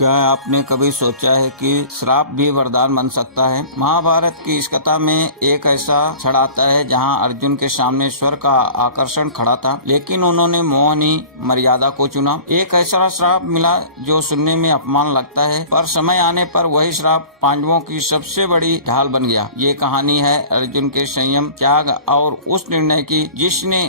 क्या आपने कभी सोचा है कि श्राप भी वरदान बन सकता है? महाभारत की इस कथा में एक ऐसा क्षण आता है जहां अर्जुन के सामने स्वर का आकर्षण खड़ा था, लेकिन उन्होंने मोहनी मर्यादा को चुना। एक ऐसा श्राप मिला जो सुनने में अपमान लगता है, पर समय आने पर वही श्राप पांडवों की सबसे बड़ी ढाल बन गया। ये कहानी है अर्जुन के संयम, त्याग और उस निर्णय की जिसने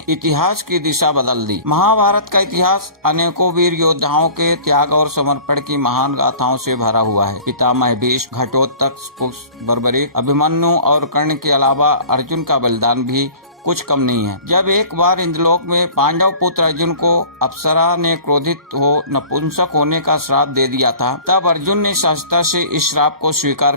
इतिहास की दिशा बदल दी। महाभारत का इतिहास अनेकों वीर योद्धाओं के त्याग और समर्पण की महान गाथाओं से भरा हुआ है। पितामह भीष्म, घटोत्कच, बर्बरीक, अभिमन्यु और कर्ण के अलावा अर्जुन का बलिदान भी कुछ कम नहीं है। जब एक बार इंद्रलोक में पांडव पुत्र अर्जुन को अप्सरा ने क्रोधित हो नपुंसक होने का श्राप दे दिया था, तब अर्जुन ने सहजता से इस श्राप को स्वीकार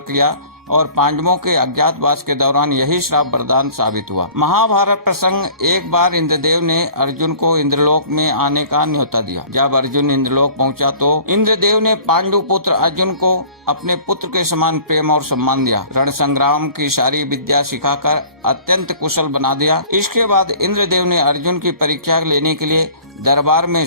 किया और पांडवों के अज्ञातवास के दौरान यही श्राप वरदान साबित हुआ। महाभारत प्रसंग, एक बार इंद्रदेव ने अर्जुन को इंद्रलोक में आने का न्योता दिया। जब अर्जुन इंद्रलोक पहुंचा तो इंद्रदेव ने पांडु पुत्र अर्जुन को अपने पुत्र के समान प्रेम और सम्मान दिया। रण संग्राम की सारी विद्या सिखाकर अत्यंत कुशल बना दिया। इसके बाद इंद्रदेव ने अर्जुन की परीक्षा लेने के लिए दरबार में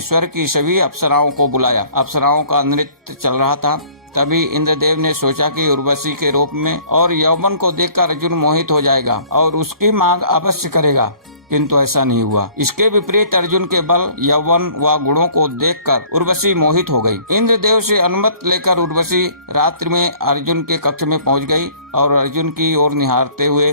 स्वर की सभी अप्सराओं को बुलाया। अप्सराओं का नृत्य चल रहा था। तभी इंद्रदेव ने सोचा कि उर्वशी के रूप में और यौवन को देखकर अर्जुन मोहित हो जाएगा और उसकी मांग अवश्य करेगा, किंतु ऐसा नहीं हुआ। इसके विपरीत अर्जुन के बल, यौवन व गुणों को देखकर उर्वशी मोहित हो गई। इंद्रदेव से अनुमति लेकर उर्वशी रात्रि में अर्जुन के कक्ष में पहुंच गई और अर्जुन की ओर निहारते हुए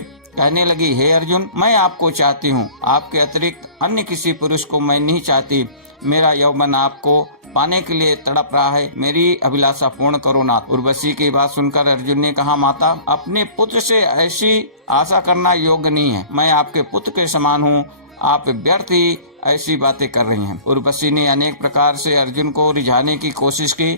कहने लगी, हे अर्जुन, मैं आपको चाहती हूँ। आपके अतिरिक्त अन्य किसी पुरुष को मैं नहीं चाहती। मेरा यौवन आपको पाने के लिए तड़प रहा है। मेरी अभिलाषा पूर्ण करो नाथ। उर्वशी की बात सुनकर अर्जुन ने कहा, माता, अपने पुत्र से ऐसी आशा करना योग्य नहीं है। मैं आपके पुत्र के समान हूँ। आप व्यर्थ ही ऐसी बातें कर रही हैं। उर्वशी ने अनेक प्रकार से अर्जुन को रिझाने की कोशिश की,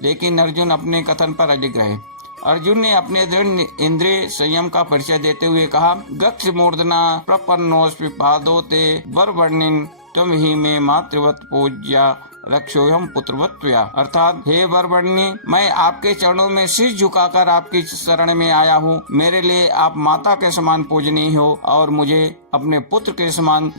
लेकिन अर्जुन अपने कथन पर अडिग रहे। अर्जुन ने अपने दृढ़ इंद्रिय संयम का परिचय देते हुए कहा, गक्ष मूर्धना प्रपन्नोस्मि पादोते वरवर्णिन तुम ही में मातृवत पूज्या रक्षोयम पुत्रवत्वया। अर्थात, हे वरवर्णिनी, मैं आपके चरणों में शीश झुकाकर आपकी शरण में आया हूँ। मेरे लिए आप माता के समान पूजनीय हो और मुझे अपने पुत्र के समान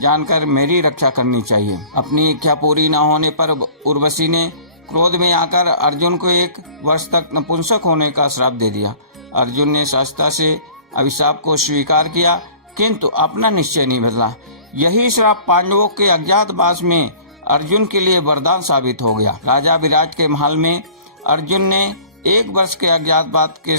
जानकर मेरी रक्षा करनी चाहिए। अपनी इच्छा पूरी न होने पर उर्वशी ने क्रोध में आकर अर्जुन को 1 वर्ष तक नपुंसक होने का श्राप दे दिया। अर्जुन ने सहजता से अभिशाप को स्वीकार किया, किंतु अपना निश्चय नहीं बदला। यही श्राप पांडवों के अज्ञातवास में अर्जुन के लिए वरदान साबित हो गया। राजा विराट के महल में अर्जुन ने 1 वर्ष के अज्ञातवास के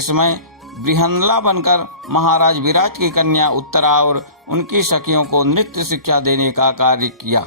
समय बृहन्नला बनकर महाराज विराट की कन्या उत्तरा और उनकी सखियों को नृत्य शिक्षा देने का कार्य किया।